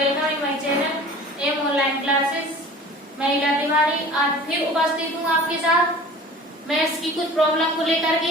Welcome in my channel M online classes. मैं इला तिवारी आज फिर उपस्थित हूँ आपके साथ मैथ्स की कुछ प्रॉब्लम को लेकर के।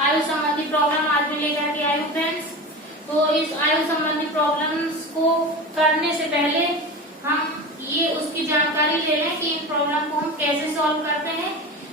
आयु संबंधी प्रॉब्लम आज मैं लेकर के आई हूँ फ्रेंड्स। तो इस आयु संबंधी प्रॉब्लम्स को करने से पहले हम ये उसकी जानकारी ले लें कि इन प्रॉब्लम को हम कैसे सॉल्व करते हैं।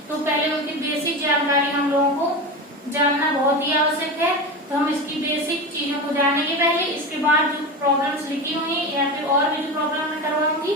तो पहले उनकी बेसिक जानकारी हम लोगों को जानना बहुत ही आवश्यक है। तो हम इसकी बेसिक चीजों को जानेंगे पहले, इसके बाद जो प्रॉब्लम्स लिखी हुई है या फिर और भी जो प्रॉब्लम मैं करवाऊंगी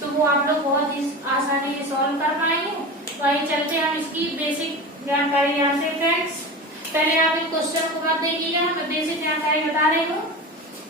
तो वो आप लोग बहुत ही आसानी से सॉल्व कर पाएंगे। तो आइए चलते हैं, हम इसकी बेसिक जानकारी जानते हैं फ्रेंड्स। पहले आप इन क्वेश्चन को मत देखिएगा, मैं बेसिक जानकारी बता रही हूँ।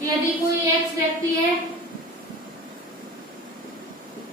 यदि कोई एक्स व्यक्ति है,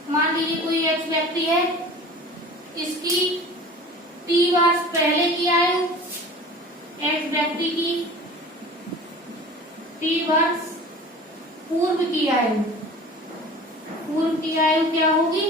मान लीजिए कोई एक्स व्यक्ति है, इसकी टी वर्ष पहले की आयु, एक्स व्यक्ति की टी वर्ष पूर्व की आयु, पूर्व की आयु क्या होगी?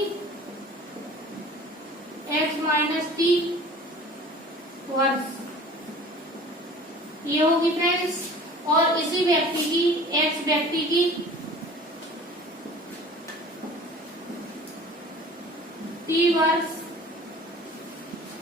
एक्स माइनस टी वर्ष ये होगी फ्रेंड्स। और इसी व्यक्ति की, एक्स व्यक्ति की टी वर्ष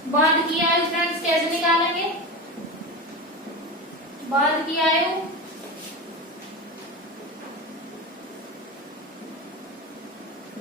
बाद की आयु फ्रेंड्स कैसे निकालेंगे? बाद की आयु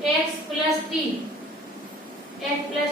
एक्स प्लस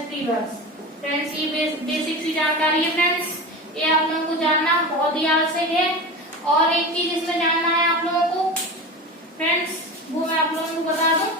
टी वर्ष। फ्रेंड्स ये बेसिक सी जानकारी है फ्रेंड्स, ये आप लोगों को जानना बहुत ही आवश्यक है। और एक चीज इसमें जानना है आप लोगों को फ्रेंड्स, वो मैं आप लोगों को बता दूं,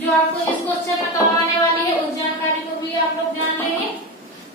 जो आपको इस क्वेश्चन में करवाने वाली है उस जानकारी को भी आप लोग जान लेंगे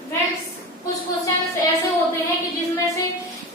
फ्रेंड्स। कुछ क्वेश्चन ऐसे होते हैं कि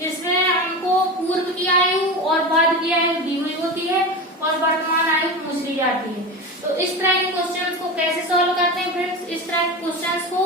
इसमें हमको पूर्व की आयु और बाद की आयु दी हुई होती है और वर्तमान आयु पूछ ली जाती है। तो इस तरह के क्वेश्चंस को कैसे सॉल्व करते हैं फ्रेंड्स? इस तरह के क्वेश्चंस को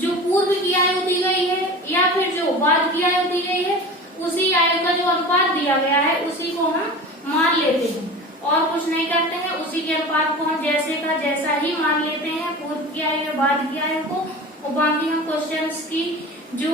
जो पूर्व की आयु दी गई है या फिर जो बाद की आयु दी गई है उसी आयु का जो अनुपात दिया गया है उसी को हम मान लेते हैं और कुछ नहीं करते हैं। उसी के अनुपात को हम जैसे का जैसा ही मान लेते हैं, पूर्व की आयु या बाद की आयु को। और बाकी हम क्वेश्चंस की जो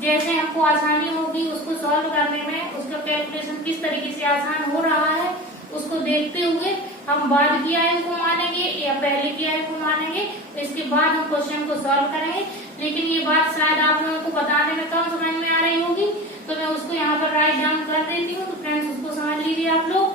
जैसे हमको आसानी होगी उसको सॉल्व करने में, उसका कैलकुलेशन किस तरीके से आसान हो रहा है उसको देखते हुए हम बाद की आयु को मानेंगे या पहले की आयु को मानेंगे। तो इसके बाद हम क्वेश्चन को सॉल्व करेंगे। लेकिन ये बात शायद आप लोगों को बताने में कम समझ में आ रही होगी, तो मैं उसको यहाँ पर राइट डाउन कर देती हूँ। तो फ्रेंड्स उसको समझ लीजिए आप लोग।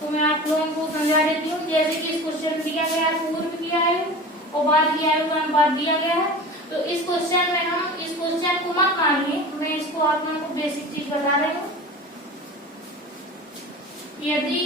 तो मैं आप लोगों को समझा देती हूँ। जैसे कि इस क्वेश्चन दिया गया है पूर्व की आयु और बाद की आयु का अनुपात दिया गया है। तो इस क्वेश्चन में हम इस क्वेश्चन को मत मानिए, मैं इसको आप लोगों को बेसिक चीज बता रही हूँ। यदि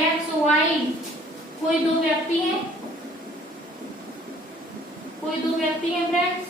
एक्स वाई कोई दो व्यक्ति हैं फ्रेंड्स।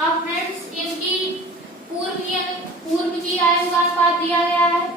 अब फ्रेंड्स इनकी पूर्व की आयु का अनुपात दिया गया है,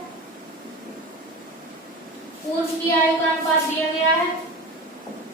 पूर्व की आयु का अनुपात दिया गया है।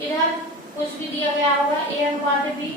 इधर कुछ भी दिया गया होगा, ए अनुपात बी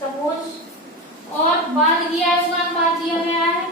सपोज। और बाद की आयु का अनुपात दिया गया है,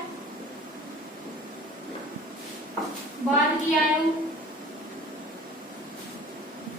बाद की आयु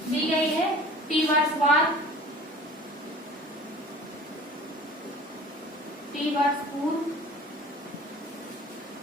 दी गई है टी वर्ष बाद, टी वर्ष पूर्व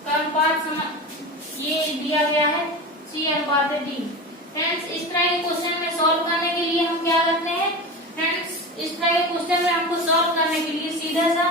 का अनुपात ये दिया गया है सी अनुपात डी। फ्रेंड्स इस तरह के क्वेश्चन में सॉल्व करने के लिए हम क्या करते हैं फ्रेंड्स? इस तरह के क्वेश्चन में हमको सॉल्व करने के लिए सीधा सा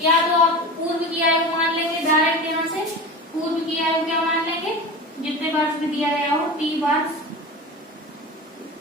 या तो आप पूर्व की आयु मान लेंगे, डायरेक्ट यहाँ से पूर्व की आयु क्या मान लेंगे, जितने वर्ष में दिया गया हो टी वर्ष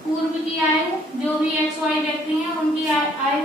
पूर्व की आयु, जो भी एक्स वाई व्यक्ति हैं उनकी आयु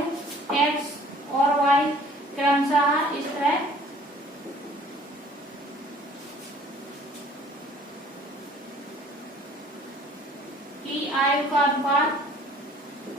एक्स और वाई क्रमशः इस तरह की आयु का अनुपात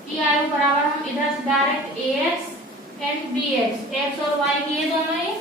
की आयु बराबर हम इधर से direct A x and B x, x और वाई की ये दोनों ही,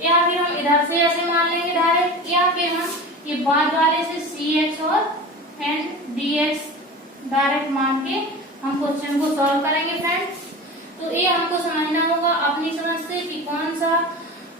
या फिर हम इधर से ऐसे मान लेंगे डायरेक्ट, या फिर हम ये बाद वाले से सी एक्स और एंड डी एक्स डायरेक्ट मान के हम क्वेश्चन को सॉल्व करेंगे फ्रेंड्स। तो ये हमको समझना होगा अपनी समझ से कि कौन सा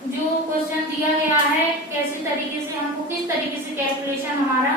जो क्वेश्चन दिया गया है कैसे तरीके से हमको किस तरीके से कैलकुलेशन हमारा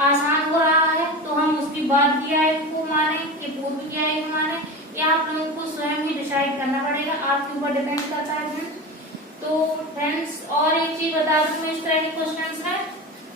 आसान हो रहा है। तो हम उसकी बाद की आयु को माने कि पूर्व की आयु को माने, या आप लोगों को स्वयं ही डिसाइड करना पड़ेगा, आपके ऊपर डिपेंड करता है। तो फ्रेंड्स और एक चीज बता दूं, इस तरह के क्वेश्चंस हैं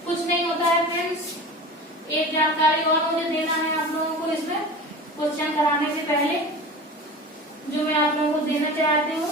कुछ नहीं होता है फ्रेंड्स। एक जानकारी और मुझे देना है आप लोगों को इसमें क्वेश्चन कराने से पहले, जो मैं आप लोगों को देना चाहती हूँ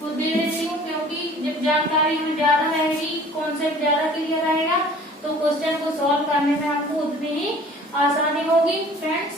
वो दे देती हूँ, क्योंकि जब जानकारी हमें ज्यादा रहेगी, कॉन्सेप्ट ज्यादा क्लियर रहेगा, तो क्वेश्चन को सॉल्व करने में आपको उतनी ही आसानी होगी फ्रेंड्स।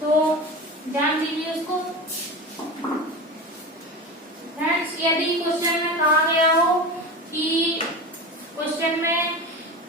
तो ध्यान दीजिए उसको फ्रेंड्स। यदि क्वेश्चन में कहा गया हो कि क्वेश्चन में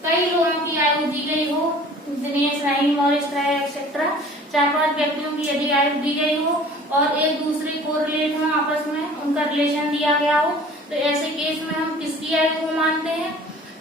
कई लोगों की आयु दी गई हो, दिनेश, रहीम और इस तरह एक्सेट्रा 4-5 व्यक्तियों की यदि आयु दी गई हो और एक दूसरे को रिलेट हो, आपस में उनका रिलेशन दिया गया हो, तो ऐसे केस में हम किसकी आयु को मानते हैं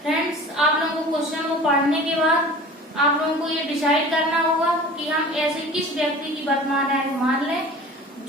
फ्रेंड्स? आप लोगों को क्वेश्चन को पढ़ने के बाद आप लोगों को ये डिसाइड करना होगा कि हम ऐसे किस व्यक्ति की वर्तमान आयु मान लें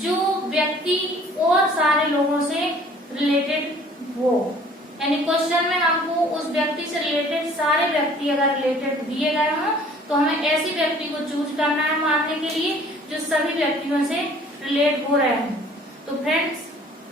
जो व्यक्ति और सारे लोगों से रिलेटेड हो। यानी क्वेश्चन में हमको उस व्यक्ति से रिलेटेड सारे व्यक्ति अगर रिलेटेड दिए गए हों तो हमें ऐसी व्यक्ति को चूज करना है मानने के लिए जो सभी व्यक्तियों से रिलेट हो रहे हैं। तो फ्रेंड्स,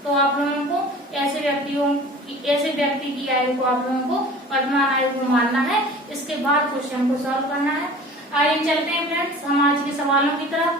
तो आप लोगों को ऐसे व्यक्ति की आयु को आप लोगों को वर्तमान आयु को मानना है। इसके बाद क्वेश्चन को सॉल्व करना है। आइए चलते हैं फ्रेंड्स हम आज के सवालों की तरफ।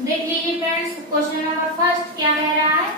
देख लीजिए फ्रेंड्स, क्वेश्चन नंबर फर्स्ट क्या कह रहा है।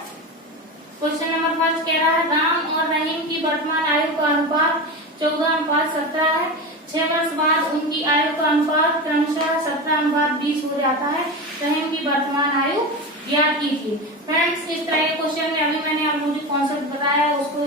क्वेश्चन नंबर फर्स्ट कह रहा है राम और रहीम की वर्तमान आयु का अनुपात 14:17 है। 6 वर्ष बाद उनकी आयु का अनुपात क्रमशः 17:20 हो जाता है। रहीम की वर्तमान आयु ज्ञात कीजिए। फ्रेंड्स, इस तरह के क्वेश्चन में अभी मैंने आपको जो कॉन्सेप्ट बताया है उसको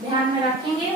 ध्यान में रखेंगे।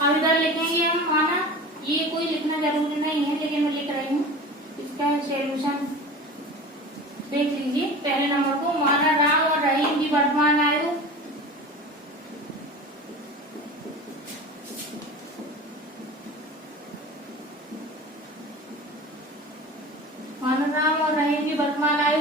अब इधर लिखेंगे हम माना, ये कोई लिखना जरूरी नहीं है लेकिन मैं लिख रही हूँ, इसका सोल्यूशन देख लीजिए। पहले नंबर को माना राम और रहीम की वर्तमान आयु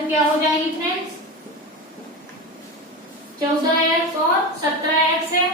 क्या हो जाएगी फ्रेंड्स? 14x और 17x है।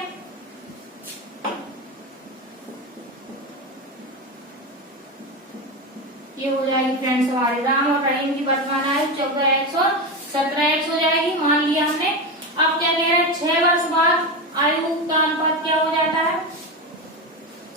ये हो जाएगी फ्रेंड्स हमारे राम और रहीम की वर्तमान आयु 14x और 17x हो जाएगी, मान लिया हमने। अब क्या कह रहे हैं? 6 वर्ष बाद आयु का अनुपात क्या हो जाता है?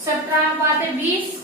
17:20।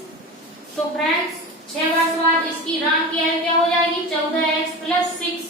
तो फ्रेंड्स 6 वर्ष बाद इसकी राम की आयु क्या हो जाएगी? 14x + 6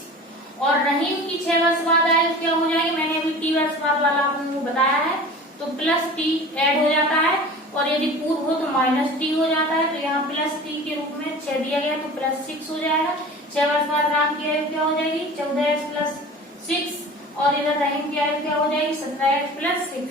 और रहीम की 6 वर्ष बाद आयु क्या हो जाएगी? मैंने अभी t वर्ष बाद वाला आपको बताया है, तो +t ऐड हो जाता है और यदि पूर्व हो तो -t हो जाता है। तो यहाँ +t के रूप में 6 दिया गया तो +6 हो जाएगा। 6 वर्ष बाद राम की आयु क्या हो जाएगी? 14x + 6 और इधर रहीम की आयु क्या हो जाएगी? 17x + 6।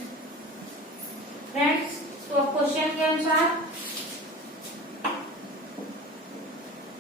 फ्रेंड्स, तो क्वेश्चन के अनुसार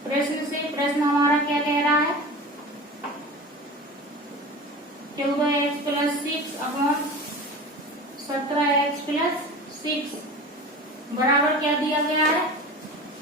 प्रश्न हमारा क्या कह रहा है? 14x + 6 अपॉन 17x + 6 बराबर क्या दिया गया है?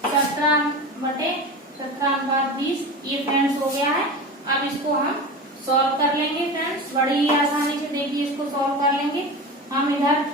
17/17/20। ये फ्रेंड्स हो गया है। अब इसको हम सॉल्व कर लेंगे फ्रेंड्स, बड़ी ही आसानी से। देखिए इसको सॉल्व कर लेंगे हम। इधर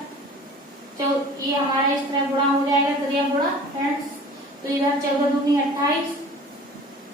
ये हमारा इस तरह गुणा हो जाएगा, त्रिया गुणा फ्रेंड्स। तो इधर 14 दूनी 28,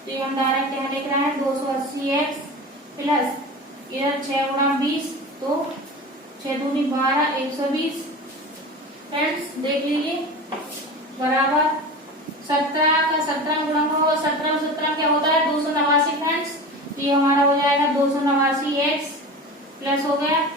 तो ये हम डायरेक्ट यहाँ लिख रहे हैं 280x प्लस इधर 6 × 20, तो 6 दूनी 12, 120। फ्रेंड्स देख लीजिए बराबर 17 का 17 गुणा होगा, 17 और 17 क्या होता है? 289 फ्रेंड्स। तो ये हमारा हो जाएगा 289x प्लस हो गया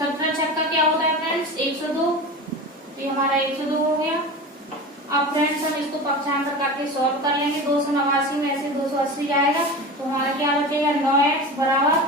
17 छक्का क्या होता है फ्रेंड्स? 102। तो ये हमारा 102 हो गया। अब फ्रेंड्स हम इसको पक्षांतर करके सॉल्व कर लेंगे। 289 में से 280 जाएगा तो हमारा क्या बचेगा? 9x बराबर,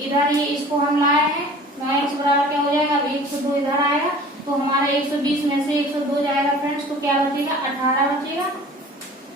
इधर ये इसको हम लाए हैं, 9x बराबर क्या हो जाएगा? 102 इधर आएगा तो हमारा 120 में से 102 जाएगा फ्रेंड्स, तो क्या बचेगा? 18 बचेगा।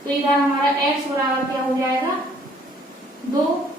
तो इधर हमारा x बराबर क्या हो जाएगा? 2।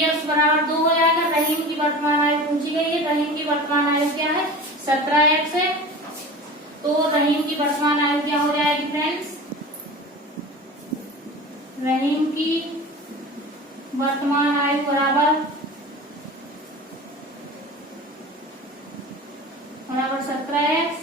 x बराबर 2 हो जाएगा। रहीम की वर्तमान आयु पूछी गई है। रहीम की वर्तमान आयु क्या है? 17x है। तो रहीम की वर्तमान आयु क्या हो जाएगी फ्रेंड्स? रहीम की वर्तमान आयु बराबर 17x,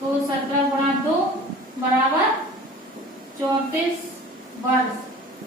तो 17 × 2 बराबर 34 वर्ष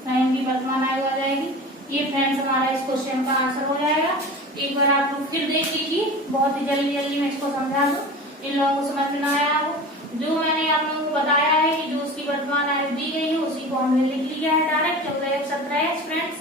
रहीम की वर्तमान आयु आ जाएगी। ये फ्रेंड्स हमारा इस क्वेश्चन का आंसर हो जाएगा। एक बार आप लोग फिर देख लीजिए, बहुत ही जल्दी जल्दी मैं इसको समझा दूं, इन लोगों को समझ में आया हो। जो मैंने आप लोगों को बताया है कि जो उसकी वर्तमान आयु दी गई है उसी को हमने लिख लिया है डायरेक्ट 14x 17x फ्रेंड्स।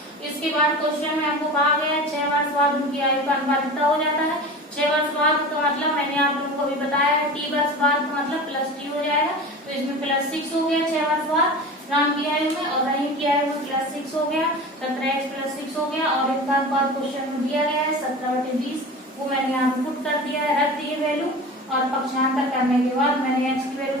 इसके बाद क्वेश्चन में आपको कहा गया है 6 वर्ष बाद उनकी आयु का अनुपात कितना हो जाता है। 6 वर्ष बाद का मतलब मैंने आप लोगों को अभी बताया है, t वर्ष बाद का मतलब +t हो जाएगा, तो इसमें +6 हो गया 6 वर्ष बाद राम की आयु में, और रहीम की आयु में +6 हो गया, 17x +6 हो गया। और एक बाद क्वेश्चन में दिया गया है 17/20, वो मैंने यहाँ पुट कर दिया है, रख दिए वैल्यू, और पक्षांतर करने के बाद मैंने x की वैल्यू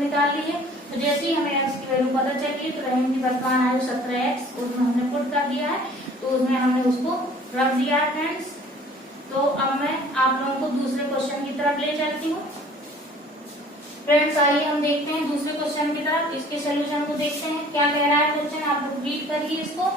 निकाल ली है। तो जैसे ही हमें x की वैल्यू पता चली तो रहीम की वर्तमान आयु 17x उसमें हमने पुट कर दिया है, तो उसमें हमने उसको रख दिया है फ्रेंड्स। तो अब मैं आप लोगों को दूसरे क्वेश्चन की तरफ ले चलती हूँ फ्रेंड्स। आइए हम देखते हैं दूसरे क्वेश्चन की तरफ, इसके सोल्यूशन को देखते हैं क्या कह रहा है क्वेश्चन, आप लोग रीड करिए इसको।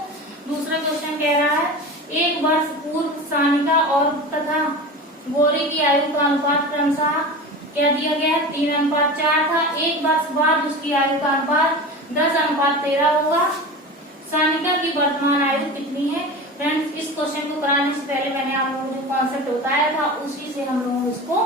दूसरा क्वेश्चन कह रहा है 1 वर्ष पूर्व सानिका और तथा गौरी की आयु का अनुपात क्रमशः क्या दिया गया है, 3:4 था। 1 वर्ष बाद उसकी आयु का अनुपात 10:13 होगा। सानिका की वर्तमान आयु कितनी है। फ्रेंड्स इस क्वेश्चन को कराने से पहले मैंने आप लोगों को जो कॉन्सेप्ट बताया था उसी से हम लोग इसको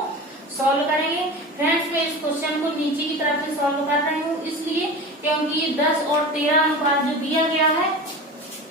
सॉल्व करेंगे। फ्रेंड्स मैं इस क्वेश्चन को नीचे की तरफ से सॉल्व कर रही हूँ इसलिए क्योंकि ये 10 और 13 अनुपात जो दिया गया है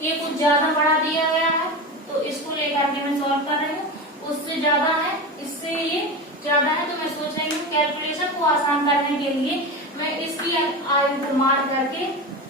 ये कुछ ज्यादा बड़ा दिया गया है, तो इसको लेकर के मैं सॉल्व कर रही हूँ। उससे ज्यादा है, इससे ये ज्यादा है, तो मैं सोच रही हूँ कैलकुलेशन को आसान करने के लिए मैं इसकी आयु को मान करके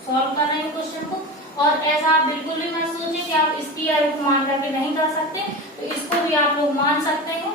सॉल्व कर रही हूँ क्वेश्चन को। और ऐसा आप बिल्कुल भी मत सोचें कि आप इसकी आयु को मान करके नहीं कर सकते, तो इसको भी आप लोग मान सकते हो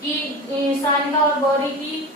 कि सानिका और गौरी की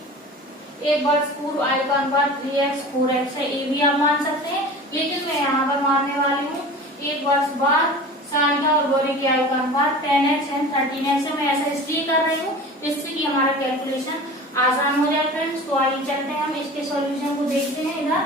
1 वर्ष पूर्व आयु का अनुपात 3x 4x है, ये भी आप मान सकते हैं। लेकिन मैं यहाँ पर मानने वाली हूँ 1 वर्ष बाद सानिका और गौरी की आयु का अनुपात 10x एंड 13x है। मैं ऐसा इसलिए कर रही हूँ जिससे कि हमारा कैलकुलेशन आसान हो जाए फ्रेंड्स। तो आइए चलते हैं हम इसके सॉल्यूशन को देखते हैं। इधर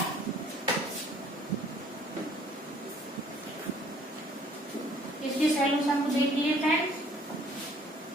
इसके सॉल्यूशन को देख लीजिए फ्रेंड्स।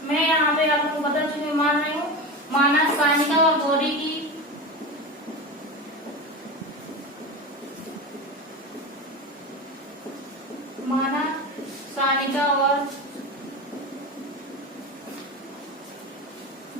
मैं यहाँ पे आप लोगों को पता चुके मान रही हूँ, माना सानिका और गौरी की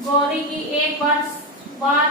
गौरी की 1 वर्ष बाद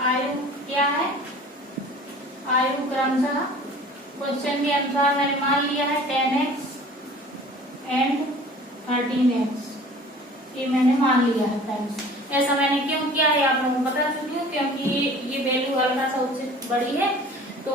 आयु क्या है, आयु क्रमशः क्वेश्चन के अनुसार मैंने मान लिया है 10x एंड 13x, ये मैंने मान लिया है फ्रेंड्स। ऐसा मैंने क्यों किया है आप लोगों को बता चुकी हूँ, क्योंकि ये वैल्यू हल्का सा उससे बड़ी है, तो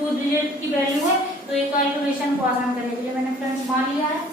2 डिजिट की वैल्यू है, तो ये कैलकुलेशन को आसान करने के लिए मैंने फ्रेंड्स मान लिया है।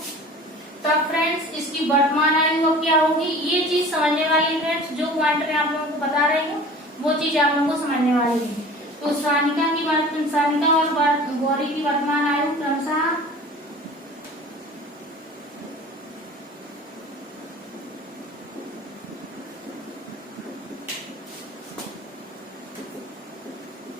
तब फ्रेंड्स इसकी वर्तमान आयु क्या होगी, ये चीज समझने वाली है फ्रेंड्स। जो पॉइंट में आप लोगों को बता रही हूँ वो चीज आप लोगों को समझने वाली है। तो सानिका और गौरी की वर्तमान आयु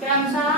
क्रमशः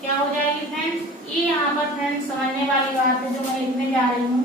क्या हो जाएगी फ्रेंड्स, ये यहाँ पर फ्रेंड्स समझने वाली बात है जो मैं लिखने जा रही हूँ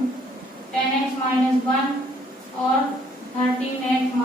10x - 1 और 13x - 1।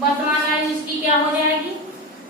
वर्तमान आयु इसकी क्या हो जाएगी,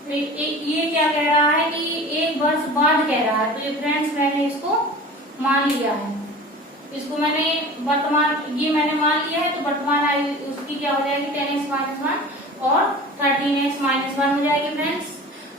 ये क्या कह रहा है कि 1 वर्ष बाद कह रहा है, तो ये फ्रेंड्स मैंने इसको मान लिया है, इसको मैंने मैंने मान लिया है। तो वर्तमान आयु उसकी क्या हो जाएगी 10x - 1 और 13x - 1 हो जाएगी फ्रेंड्स।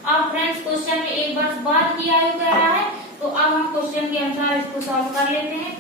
अब फ्रेंड्स क्वेश्चन में 1 वर्ष बाद की आयु कह रहा है, तो अब हम क्वेश्चन के अनुसार इसको सॉल्व कर लेते हैं।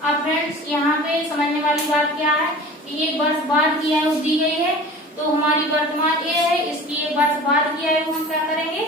अब फ्रेंड्स यहाँ पे समझने वाली बात क्या है कि 1 वर्ष बाद की आयु दी गई है, तो हमारी वर्तमान ये है, इसकी 1 वर्ष बाद की आयु हम क्या करेंगे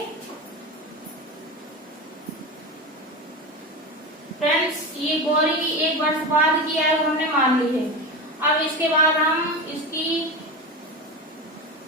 फ्रेंड्स, ये गौरी की 1 वर्ष बाद की आयु हमने मान ली है। अब इसके बाद हम इसकी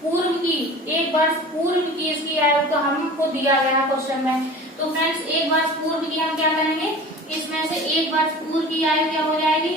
पूर्व की 1 वर्ष पूर्व की इसकी आयु का हमको दिया गया क्वेश्चन में, तो फ्रेंड्स 1 वर्ष पूर्व की हम क्या करेंगे, इसमें से 1 वर्ष पूर्व की आयु क्या हो जाएगी,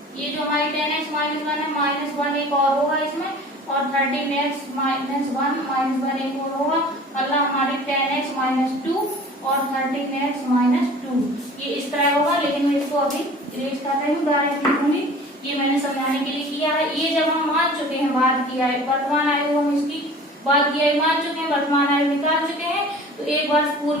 ये जो हमारी 10x - 1 है -1 एक और होगा इसमें, और 13x - 1 -1 एक और होगा, मतलब हमारी 10x - 2 और 13x माइनस 2, ये इस तरह होगा। लेकिन मैं इसको अभी इरेज कर रही हूँ, डायरेक्ट लिखूंगी। ये मैंने समझाने के लिए किया है। ये जब हम मान चुके हैं, बात किया है वर्तमान आयु, हम इसकी बात किया है, मान चुके हैं, वर्तमान आयु निकाल चुके हैं, तो एक वर्ष पूर्व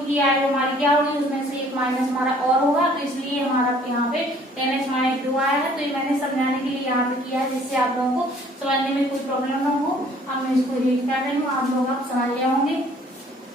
की आयु हमारी क्या होगी, उसमें से एक माइनस हमारा और होगा, तो इसलिए हमारा यहाँ पे 10x माइनस 2 आया है। तो ये मैंने समझाने के लिए यहाँ पे किया है, जिससे आप लोगों को समझने में कोई प्रॉब्लम ना हो। अब मैं इसको रीड कर रही हूँ, आप लोग आप समझ गए होंगे,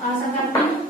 आशा करती हूँ।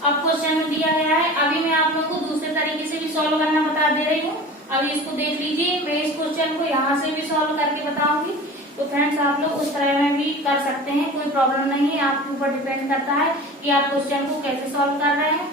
अब क्वेश्चन में दिया गया है, अभी मैं आप लोगों को दूसरे तरीके से भी सॉल्व करना बता दे रही हूँ। अभी इसको देख लीजिए, मैं इस क्वेश्चन को यहाँ से भी सॉल्व करके बताऊंगी। तो फ्रेंड्स आप लोग उस तरह में भी कर सकते हैं, कोई प्रॉब्लम नहीं है, आपके ऊपर डिपेंड करता है कि आप क्वेश्चन को कैसे सॉल्व कर रहे हैं।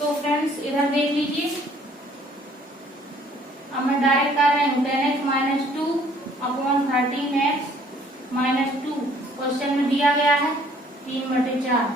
तो फ्रेंड्स इधर देख लीजिए, अब मैं डायरेक्ट कर रही हूँ 10x minus 2 upon 13x minus 2। Question में दिया गया है 3/4।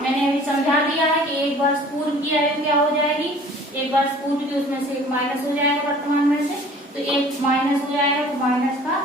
मैंने अभी समझा दिया है कि एक वर्ष पूर्व की आयु क्या हो जाएगी, एक वर्ष पूर्व की, उसमें से एक माइनस हो जाएगा वर्तमान में से, तो एक माइनस हो जाएगा, तो माइनस का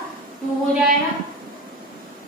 2 हो जाएगा।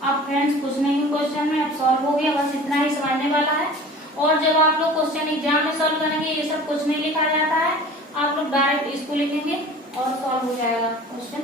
अब फ्रेंड्स कुछ नहीं क्वेश्चन में, अब सॉल्व हो गया, बस इतना ही समझने वाला है। और जब आप लोग क्वेश्चन एग्जाम में सॉल्व करेंगे, ये सब कुछ नहीं लिखा जाता है, आप लोग डायरेक्ट इसको लिखेंगे और सॉल्व हो जाएगा क्वेश्चन।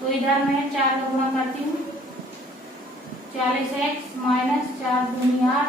तो इधर मैं 4 का गुणा करती हूँ, 40x माइनस 4 दूनी 8,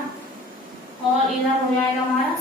और इधर हो जाएगा हमारा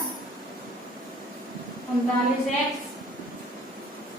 39x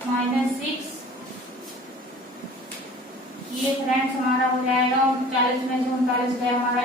माइनस 6। ये फ्रेंड्स हमारा हो जाएगा 39 में से 39 गया हमारा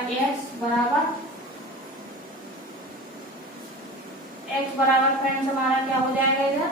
x बराबर फ्रेंड्स हमारा क्या हो जाएगा इधर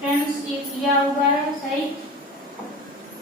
फ्रेंड्स, ये किया हुआ है सही।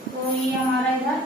तो ये हमारा इधर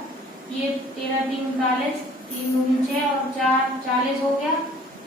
ये 13 3 39, 3 दूनी 6 और 4 40 हो गया,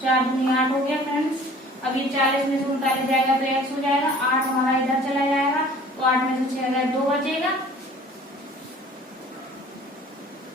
4 दूनी 8 हो गया फ्रेंड्स। अब ये 40 में से 39 जाएगा तो x हो जाएगा, 8 हमारा इधर चला जाएगा, तो 8 में से 6 गया 2 बचेगा।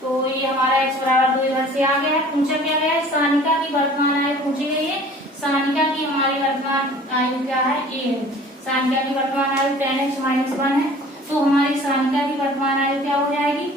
तो ये हमारा x बराबर 2 इधर से आ गया। पूछा क्या गया है, सानिका की वर्तमान आयु पूछी गई है। सानिका की हमारी वर्तमान आयु क्या है, a है। सानिका की वर्तमान आयु 10x माइनस 1 है। तो हमारी सानिका की वर्तमान आयु क्या हो जाएगी,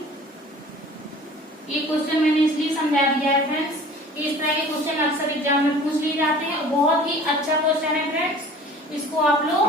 ये क्वेश्चन मैंने इसलिए समझा दिया है फ्रेंड्स, इस तरह के क्वेश्चन अक्सर एग्जाम में पूछ लिए जाते हैं। बहुत ही अच्छा क्वेश्चन है फ्रेंड्स, इसको आप लोग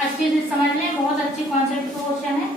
अच्छे से समझ लें, बहुत अच्छी कॉन्सेप्ट क्वेश्चन है।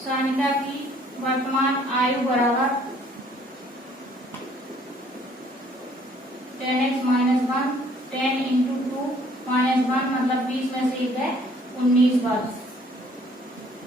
सानिका की वर्तमान आयु बराबर 10x माइनस 1, 10 इंटू 2 माइनस 1 मतलब 20 में से 1 है 19 वर्ष।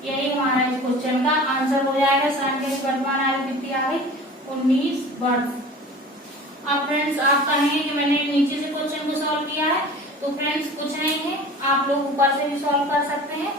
यही हमारा इस क्वेश्चन का आंसर हो जाएगा। सानिका की वर्तमान आयु कितनी आ गई, 19 वर्ष। अब फ्रेंड्स आप कहेंगे कि मैंने नीचे से क्वेश्चन को सॉल्व किया है, तो फ्रेंड्स कुछ नहीं है, आप लोग ऊपर से भी सॉल्व कर सकते हैं।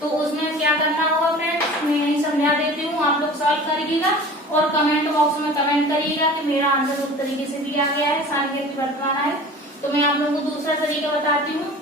तो उसमें क्या करना होगा फ्रेंड्स, मैं यही समझा देती हूँ, आप लोग सॉल्व करिएगा और कमेंट बॉक्स में कमेंट करिएगा कि मेरा आंसर उस तरीके से दिया गया है सानिका की वर्तमान आयु। तो मैं आप लोगों को दूसरा तरीका बताती हूँ।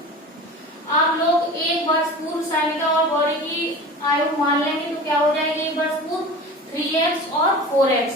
आप लोग एक वर्ष पूर्व सानिका और गौरी की आयु मान लेंगे, तो क्या हो जाएगी, एक वर्ष पूर्व 3x और 4x,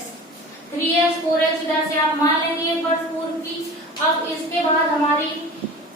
3x 4x इधर से आप मान लेंगे एक वर्ष पूर्व की। अब इसके बाद हमारी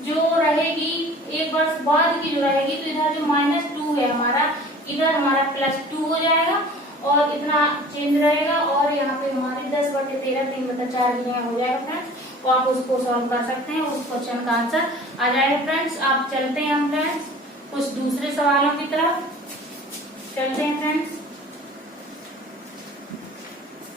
जो रहेगी एक वर्ष बाद की जो रहेगी, तो इधर जो -2 है हमारा, इधर हमारा +2 हो जाएगा और इतना चेंज रहेगा, और यहाँ पे हमारी 10/13 3/4 हो जाएगा फ्रेंड्स। तो आप उसको सॉल्व कर सकते हैं, उस क्वेश्चन का आंसर आ जाएगा फ्रेंड्स। आप चलते हैं हम फ्रेंड्स कुछ दूसरे सवालों की तरफ चलते हैं फ्रेंड्स।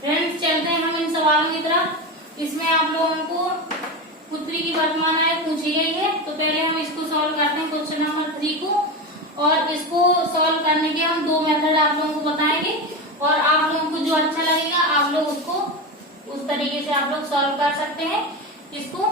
फ्रेंड्स चलते हैं हम इन सवालों की तरफ। इसमें आप लोगों को पुत्री की वर्तमान आयु पूछी गई है, तो पहले हम इसको सॉल्व करते हैं क्वेश्चन नंबर 3 को, और इसको सॉल्व करने के हम 2 मेथड आप लोगों को बताएंगे, और आप लोगों को जो अच्छा लगेगा आप लोग उसको उस तरीके से आप लोग सॉल्व कर सकते हैं इसको।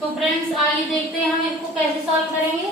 तो फ्रेंड्स आइए देखते हैं हम इसको कैसे सॉल्व करेंगे।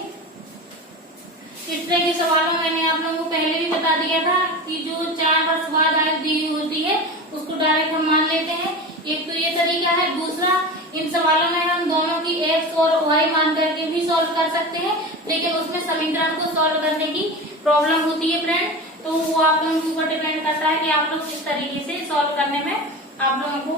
इस तरह के सवालों में मैंने आप लोगों को पहले भी बता दिया था कि जो 4 वर्ष बाद आयु दी होती है उसको डायरेक्ट हम मान लेते हैं। एक तो ये तरीका है, दूसरा इन सवालों में हम दोनों की x और y मान करके भी सॉल्व कर सकते हैं, लेकिन उसमें समीकरण को सॉल्व करने की प्रॉब्लम होती है फ्रेंड। तो वो आप लोगों के ऊपर डिपेंड करता है कि आप लोग किस तरीके से सॉल्व करने में आप लोगों को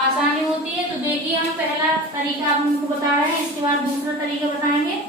आसानी होती है। तो देखिए हम पहला तरीका आप लोगों को बता रहे हैं, इसके बाद दूसरा तरीका बताएंगे।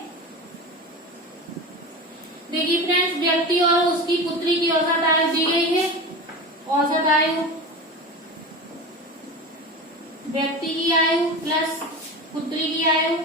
देखिए फ्रेंड्स, व्यक्ति और उसकी पुत्री की औसत आयु दी गई है। औसत आयु, व्यक्ति की आयु प्लस पुत्री की आयु,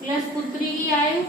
प्लस पुत्री की आयु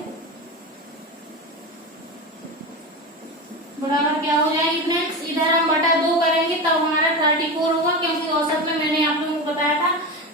बराबर क्या हो जाएगी फ्रेंड्स, इधर हम बटा 2 करेंगे तब हमारा 34 होगा, क्योंकि औसत में मैंने आप लोगों को बताया था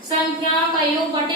संख्याओं का योग बटे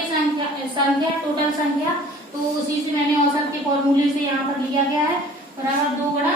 संख्या टोटल संख्या, तो उसी से मैंने औसत के फॉर्मूले से यहाँ पर लिया गया है, बराबर 2 बटा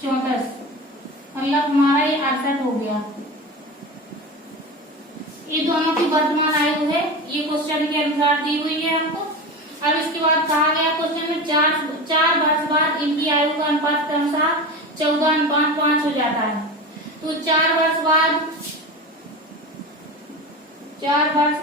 34, मतलब हमारा ये 68 हो गया। ये दोनों की वर्तमान आयु है, ये क्वेश्चन के अनुसार दी हुई है हमको। अब इसके बाद कहा गया क्वेश्चन में 4 वर्ष बाद इनकी आयु का अनुपात के अनुसार 14:5 हो जाता है। तो 4 वर्ष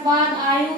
बाद आयु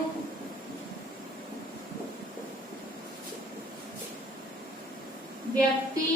व्यक्ति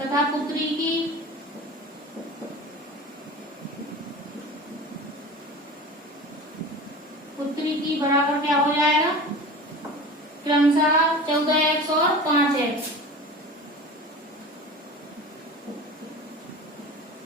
तथा पुत्री की बराबर क्या हो जाएगा, क्रमशः 14x और 5x।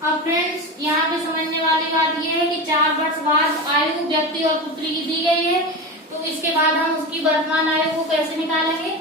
अब फ्रेंड्स यहाँ पे समझने वाली बात यह है कि 4 वर्ष बाद आयु व्यक्ति और पुत्री की दी गई है, तो इसके बाद हम उसकी वर्तमान आयु को कैसे निकालेंगे।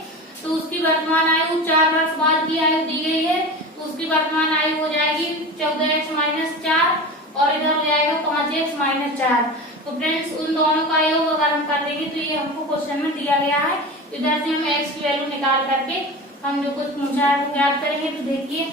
तो उसकी वर्तमान आयु 4 वर्ष बाद की आयु दी गई है, तो उसकी वर्तमान आयु हो जाएगी 14x - 4 और इधर हो जाएगा 5x - 4। तो फ्रेंड्स उन दोनों का योग अगर हम कर देंगे तो ये हमको क्वेश्चन में दिया गया है। इधर से हम x की वैल्यू निकाल करके हम जो कुछ पूछा है वो याद करेंगे। तो देखिए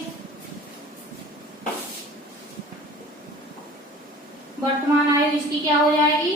वर्तमान आयु इसकी क्या हो जाएगी,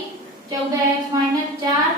14x - 4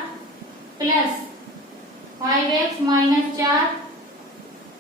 प्लस 5x - 4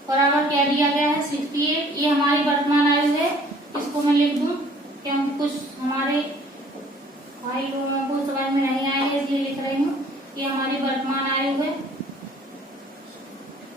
बराबर क्या दिया गया है 68। ये हमारी वर्तमान आयु है, इसको मैं लिख दूं क्योंकि कुछ हमारे भाई लोगों को समझ में नहीं आएंगे इसलिए लिख रही हूँ। ये हमारी वर्तमान आयु है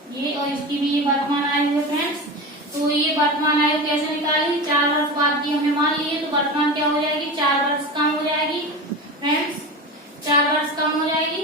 ये, और इसकी भी ये वर्तमान आयु है फ्रेंड्स। तो ये वर्तमान आयु कैसे निकाली, 4 वर्ष बाद की हमने मान ली है, तो वर्तमान क्या हो जाएगी, 4 वर्ष कम हो जाएगी फ्रेंड्स, 4 वर्ष कम हो जाएगी।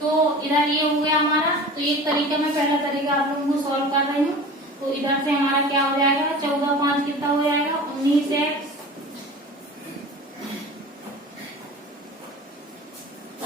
तो इधर ये हो गया हमारा। तो एक तरीका में पहला तरीका आप लोगों को सॉल्व कर रही हूँ। तो इधर से हमारा क्या हो जाएगा, 14 5 कितना हो जाएगा 19x,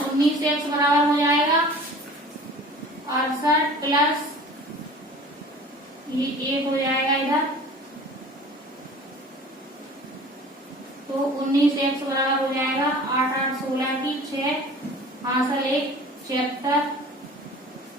19x बराबर हो जाएगा 68 प्लस ये 1 हो जाएगा इधर, तो 19x बराबर हो जाएगा 8 8 16 की 6 हासिल 1 76,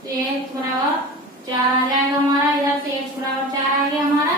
तो x बराबर 4 आ जाएगा हमारा। इधर से x बराबर 4 आ गया हमारा।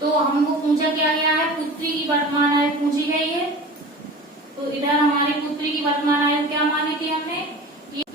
तो हमको पूछा क्या गया है, पुत्री की वर्तमान आयु पूछी गई है। तो इधर हमारी पुत्री की वर्तमान आयु क्या मानी थी हमने,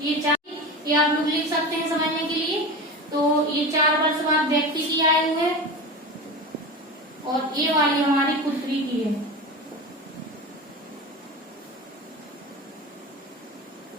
ये 4, ये आप लोग लिख सकते हैं समझने के लिए। तो ये 4 वर्ष बाद व्यक्ति की आयु है और ये वाली हमारी पुत्री की है,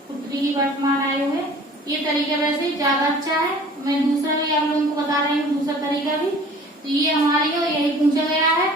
पुत्री की वर्तमान आयु है। ये तरीका वैसे ज्यादा अच्छा है, मैं दूसरा भी आप लोगों को बता रही हूँ, दूसरा तरीका भी। तो ये हमारी है, यही पूछा गया है।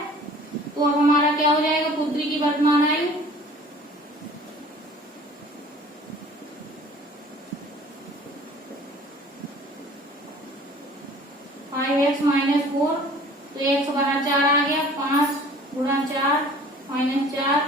तो अब हमारा क्या हो जाएगा, पुत्री की वर्तमान आयु 5x - 4, तो x बना 4 आ गया, 5 गुणा 4 - 4,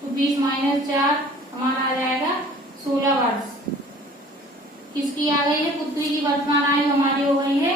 तो 20 - 4 हमारा आ जाएगा 16 वर्ष। किसकी आ गई है, पुत्री की वर्तमान आयु हमारी हो गई है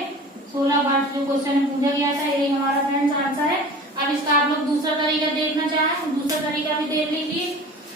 16 वर्ष। जो क्वेश्चन में पूछा गया था यही हमारा फ्रेंड्स आंसर है। अब इसका आप लोग दूसरा तरीका देखना चाहें, दूसरा तरीका भी देख लीजिए।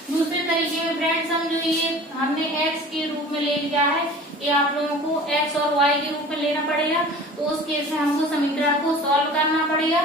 दूसरे तरीके में फ्रेंड्स हम जो ये हमने x के रूप में ले लिया है, ये आप लोगों को x और y के रूप में लेना पड़ेगा। तो उस केस में हमको समीकरण को सॉल्व करना पड़ेगा।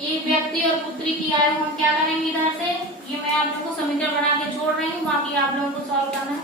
ये व्यक्ति और पुत्री की आयु हम क्या करेंगे, इधर से ये मैं आप लोगों को समीकरण बना के छोड़ रही हूँ, बाकी आप लोगों को सॉल्व करना है।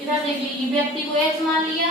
इधर देख लीजिए, व्यक्ति को x मान लिया,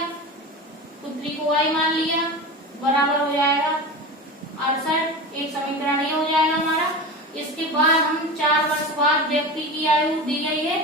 पुत्री को y मान लिया, बराबर हो जाएगा 68, एक समीकरण ये हो जाएगा हमारा। इसके बाद हम 4 वर्ष बाद व्यक्ति की आयु दी गई है,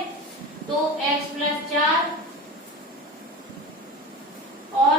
तो x + 4 और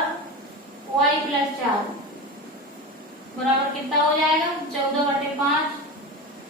y + 4 बराबर कितना हो जाएगा 14/5,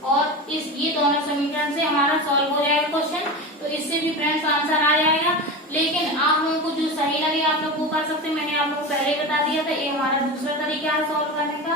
और ये दोनों समीकरण से हमारा सॉल्व हो जाएगा क्वेश्चन। तो इससे भी फ्रेंड्स आंसर आ जाएगा। लेकिन आप लोगों को जो सही लगे आप लोग वो कर सकते हैं। मैंने आप लोगों को पहले बता दिया था, ये हमारा दूसरा तरीका है सॉल्व करने का।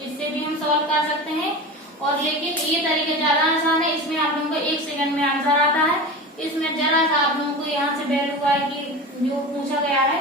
इससे भी हम सॉल्व कर सकते हैं। और लेकिन ये तरीका ज्यादा आसान है, इसमें आप लोगों को 1 सेकंड में आंसर आता है। इसमें जरा सा आप लोगों को यहाँ से वैल्यू आएगी जो पूछा गया है।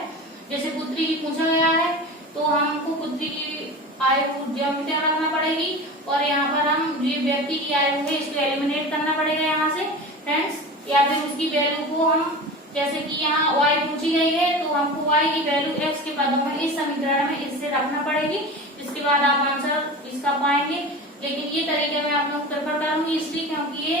जैसे पुत्री की पूछा गया है तो हमको पुत्री की आयु ज्यामिति रखना पड़ेगी और यहाँ पर हम ये व्यक्ति की आयु है इसको एलिमिनेट करना पड़ेगा यहाँ से फ्रेंड्स। या फिर उसकी वैल्यू को हम, जैसे कि यहाँ y पूछी गई है तो हमको y की वैल्यू x के पदों में इस समीकरण में इससे रखना पड़ेगी। इसके बाद आप आंसर इसका पाएंगे। लेकिन ये तरीका मैं आप लोग को प्रेफर करूंगी इसलिए क्योंकि ये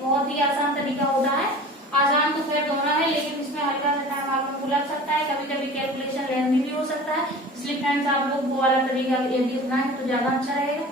बहुत ही आसान तरीका होता है। आसान तो खैर दोनों है, लेकिन इसमें हल्का सा टाइम आप लोगों को लग सकता है, कभी कभी कैलकुलेशन लेंथी भी हो सकता है। इसलिए फ्रेंड्स आप लोग वो वाला तरीका यदि अपनाएं तो ज्यादा अच्छा रहेगा।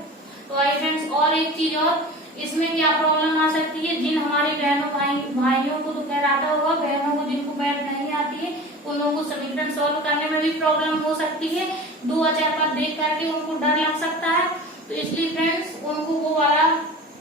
तो आइए फ्रेंड्स, और एक चीज और इसमें क्या प्रॉब्लम आ सकती है, जिन हमारी बहनों भाइयों को तो खैर आता होगा, बहनों को जिनको मैथ नहीं आती है उन लोगों को समीकरण सॉल्व करने में भी प्रॉब्लम हो सकती है। 2 अक्षर पद देख करके उनको डर लग सकता है। तो इसलिए फ्रेंड्स उनको वो वाला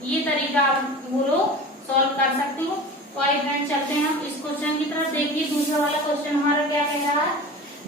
ये तरीका वो लोग सॉल्व कर सकते हो। तो आइए फ्रेंड्स चलते हैं हम इस क्वेश्चन की तरफ। देखिए दूसरा वाला क्वेश्चन हमारा क्या कह रहा है,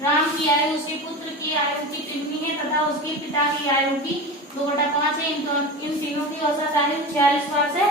राम की आयु उसके पुत्र की आयु की तिगुनी है तथा उसके पिता की आयु की 2/5 है। इन तीनों की औसत आयु 46 वर्ष है।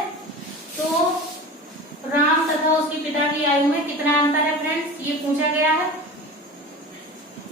तो राम तथा उसके पिता की आयु में कितना अंतर है फ्रेंड्स, ये पूछा गया है।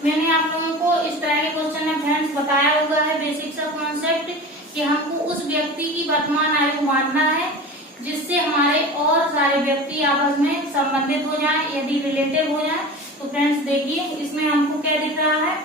मैंने आप लोगों को इस तरह के क्वेश्चन में फ्रेंड्स बताया हुआ है बेसिक सा कॉन्सेप्ट कि हमको उस व्यक्ति की वर्तमान आयु मानना है जिससे हमारे और सारे व्यक्ति आपस में संबंधित हो जाएं, यदि रिलेटिव हो जाएं। तो फ्रेंड्स देखिए इसमें हमको क्या दिख रहा है,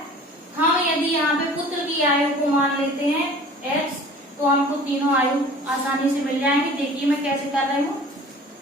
हम यदि यहाँ पे पुत्र की आयु को मान लेते हैं x तो हमको तीनों आयु आसानी से मिल जाएंगे। देखिए मैं कैसे कर रही हूँ,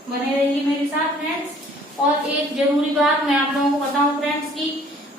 बने रहिए मेरे साथ फ्रेंड्स। और एक जरूरी बात मैं आप लोगों को बताऊं फ्रेंड्स की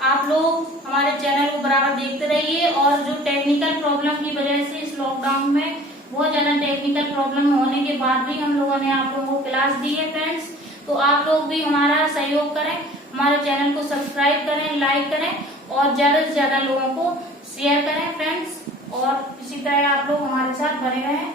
आप लोग हमारे चैनल को बराबर देखते रहिए। और जो टेक्निकल प्रॉब्लम की वजह से इस लॉकडाउन में बहुत ज्यादा टेक्निकल प्रॉब्लम होने के बाद भी हम लोगों ने आप लोगों को क्लास दी है फ्रेंड्स। तो आप लोग भी हमारा सहयोग करें, हमारे चैनल को सब्सक्राइब करें, लाइक करें और ज्यादा से ज्यादा लोगों को शेयर करें फ्रेंड्स। और इसी तरह आप लोग हमारे साथ बने रहें।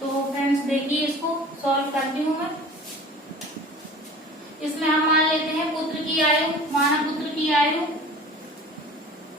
तो फ्रेंड्स देखिए इसको सॉल्व करती हूँ मैं। इसमें हम मान लेते हैं पुत्र की आयु, माना पुत्र की आयु।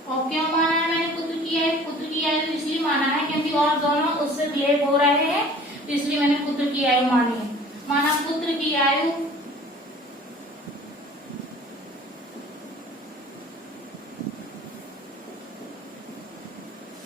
और क्यों माना है मैंने पुत्र की आयु, पुत्र की आयु इसलिए माना है क्योंकि और दोनों उससे बिहेव हो रहे हैं, तो इसलिए मैंने पुत्र की आयु मानी है। माना पुत्र की आयु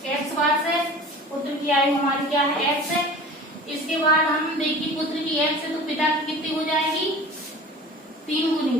x वर्ष है, पुत्र की आयु हमारी क्या है x है। इसके बाद हम देखिए पुत्र की x है तो पिता की कितनी हो जाएगी 3 गुनी,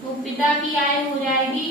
तो पिता की आयु हो जाएगी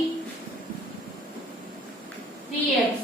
3x,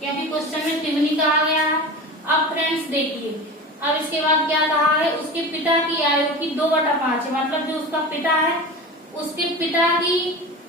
क्योंकि क्वेश्चन में तिगुनी कहा गया है। अब फ्रेंड्स देखिए अब इसके बाद क्या कहा है, उसके पिता की आयु की 2/5 है, मतलब जो उसका पिता है उसके पिता की,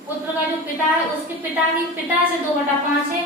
पुत्र का जो पिता है उसके पिता की पिता से 2/5 है।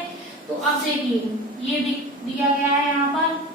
तो अब देखिए ये दिया गया है यहाँ पर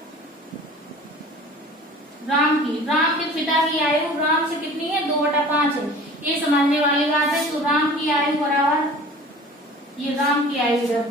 राम के पिता की आयु राम से कितनी है 2/5 है, ये समझने वाली बात है। तो राम की आयु बराबर ये राम की आयु है,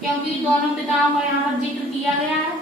क्योंकि दोनों पिताओं का यहाँ पर जिक्र किया गया है।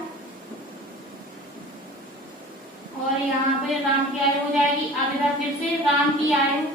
और यहाँ पे राम की आयु हो जाएगी। अब इधर फिर से राम की आयु,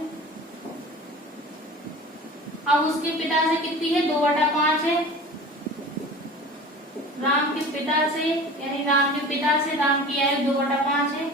अब उसके पिता से कितनी है 2/5 है, राम के पिता से यानी राम के पिता से राम की आयु 2/5 है।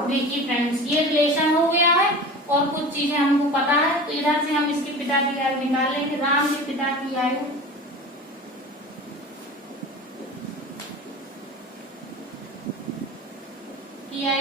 देखिए फ्रेंड्स ये रिलेशन हो गया है और कुछ चीजें हमको पता है। तो इधर से हम इसके पिता की आयु निकाल लेंगे। राम के पिता की आयु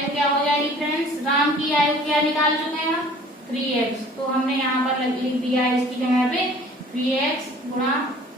क्या हो जाएगी फ्रेंड्स, राम की आयु क्या निकाल चुके हैं हम 3x, तो हमने यहाँ पर लिख दिया है इसकी जगह पे 3x गुणा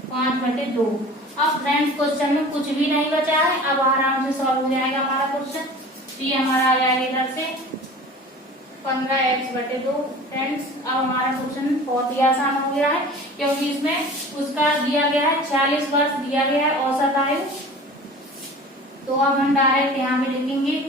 5/2। अब फ्रेंड्स क्वेश्चन में कुछ भी नहीं बचा है, अब आराम से सॉल्व हो जाएगा हमारा क्वेश्चन। तो ये हमारा आ जाएगा इधर से 15x/2। फ्रेंड्स अब हमारा क्वेश्चन बहुत ही आसान हो गया है, क्योंकि इसमें उसका दिया गया है 46 वर्ष दिया गया है औसत आयु। तो अब हम डायरेक्ट यहाँ पे लिखेंगे।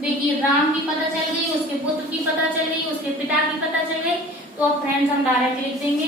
देखिए राम की पता चल गई, उसके पुत्र की पता चल गई, उसके पिता की पता चल गई। तो अब फ्रेंड्स हम डायरेक्ट लिख देंगे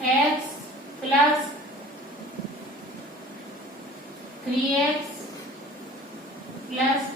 x plus 3x plus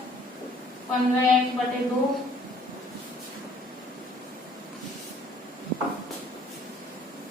15x/2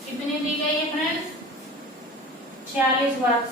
कितनी दी गई है फ्रेंड्स? 46 वर्ष।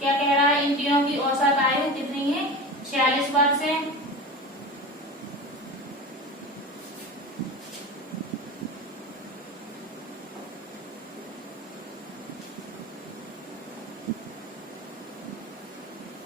क्या कह रहा है? इन तीनों की औसत आयु कितनी है? 46 वर्ष है।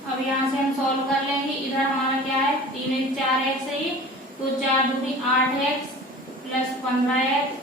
अब यहाँ से हम सॉल्व कर लेंगे। इधर हमारा क्या है? 3 4x है ये, तो 4 दूनी 8x प्लस 15x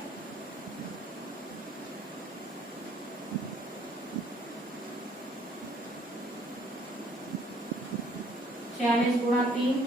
चालीस गुणा 3।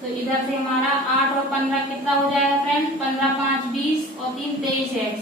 तो इधर से हमारा 8 और 15 कितना हो जाएगा फ्रेंड्स? 15 5 20 और 3 23x।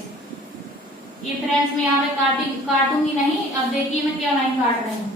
ये फ्रेंड्स मैं यहाँ पे काटूंगी नहीं। अब देखिए मैं क्यों नहीं काट रही हूँ,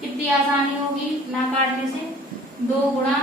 कितनी आसानी होगी ना काटने से। 2 गुणा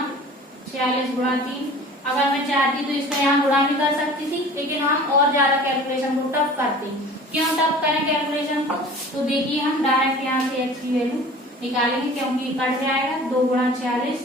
46 गुणा 3। अगर मैं चाहती तो इसका यहाँ गुणा भी कर सकती थी, लेकिन हम और ज्यादा कैलकुलेशन को टफ करते। क्यों टफ करें कैलकुलेशन को? तो देखिए हम डायरेक्ट यहाँ से x की वैल्यू निकालेंगे, क्योंकि कट जाएगा। 2 गुणा 40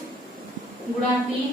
गुणा 3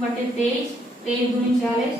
बटे 23, 23 दूनी 40।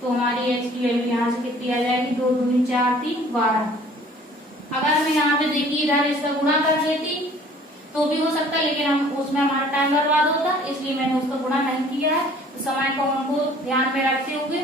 तो हमारी x की वैल्यू यहाँ से कितनी आ जाएगी? 2 दूनी 4 3 12। अगर मैं यहाँ पे देखिए इधर इसका गुणा कर देती तो भी हो सकता है, लेकिन हम उसमें हमारा टाइम बर्बाद होता, इसलिए मैंने उसका गुणा नहीं किया है। तो समय को हमको ध्यान में रखते हुए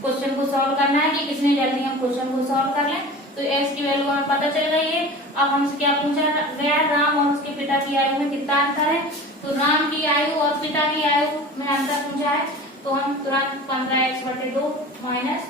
क्वेश्चन को सॉल्व करना है कि कितनी जल्दी हम क्वेश्चन को सॉल्व कर लें। तो x की वैल्यू हमें पता चल गई है। अब हमसे क्या पूछा गया? राम और उसके पिता की आयु में कितना अंतर है? तो राम की आयु और पिता की आयु में अंतर पूछा है, तो हम तुरंत 15x/2 माइनस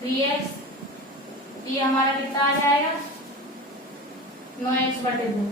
3x, ये हमारा कितना आ जाएगा? 9x/2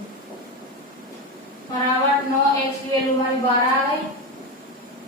बराबर 9x की वैल्यू हमारी 12 आ गई,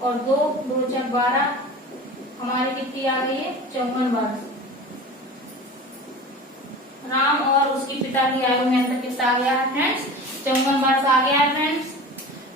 और 2 2 4 12 हमारी कितनी आ गई है? 54 वर्ष। राम और उसके पिता की आयु में अंतर कितना आ गया है फ्रेंड्स? 54 वर्ष आ गया है फ्रेंड्स।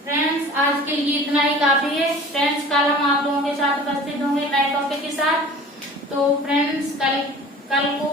फ्रेंड्स आज के लिए इतना ही काफी है। फ्रेंड्स कल हम आप लोगों के साथ उपस्थित होंगे नए टॉपिक के साथ। तो फ्रेंड्स कल को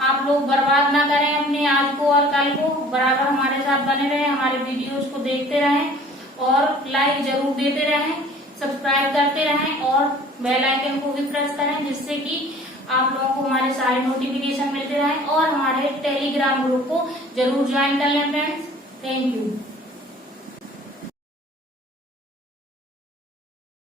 आप लोग बर्बाद ना करें अपने आज को और कल को, बराबर हमारे साथ बने रहें, हमारे वीडियोस को देखते रहें और लाइक जरूर देते रहें, सब्सक्राइब करते रहें और बेल आइकन को भी प्रेस करें, जिससे कि आप लोगों को हमारे सारे नोटिफिकेशन मिलते रहें। और हमारे टेलीग्राम ग्रुप को जरूर ज्वाइन कर लें फ्रेंड्स। Thank you.